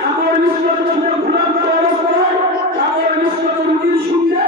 কাপড় মিশ্রিত শুনে ঘুরান অবস্থায় কাপড় মিশ্রিত রুটির শুনতে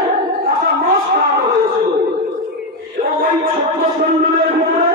তারা মাস খাওয়ানো হয়েছিল এবং ওই ছোট্ট সন্ন্যদের ভিতরে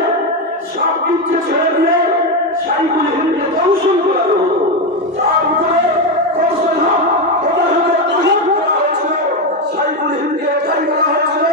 সব দিককে ছেড়ে দিয়ে সাইকুল হিন্দকে দংশন করানো হতো তার ভিতরে সাইকুল হিন্দকে একাই করা হয়েছিল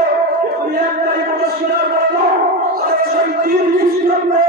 তুমি একটাই কথা স্বীকার করলো সেই তিন খ্রিস্টাব্দে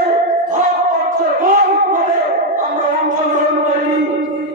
আমরা অংশগ্রহণ করিনি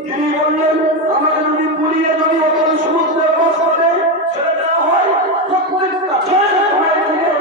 তিনি বললেন আমাকে যদি পুড়িয়ে যদি অতল সমুদ্রে বাস করে ছেড়ে দেওয়া হয় প্রত্যেকটা সময় থেকে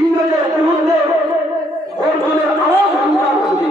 ইংরেজের বিরুদ্ধে অর্জনের আওয়াজ আমরা করি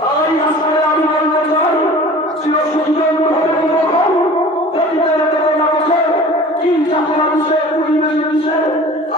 তাই আসলে আমি বলতে চাই চিরসুন্দর ভাবে যখন পরিবারের দেবতা বসে কি চাকরা বিষয়ে পরিবেশ বিষয়ে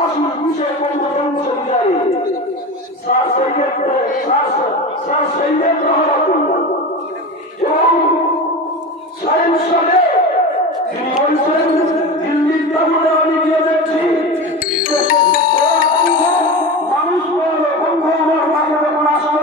আসল বিষয়ে বন্ধ যায় এবং সায়েন্স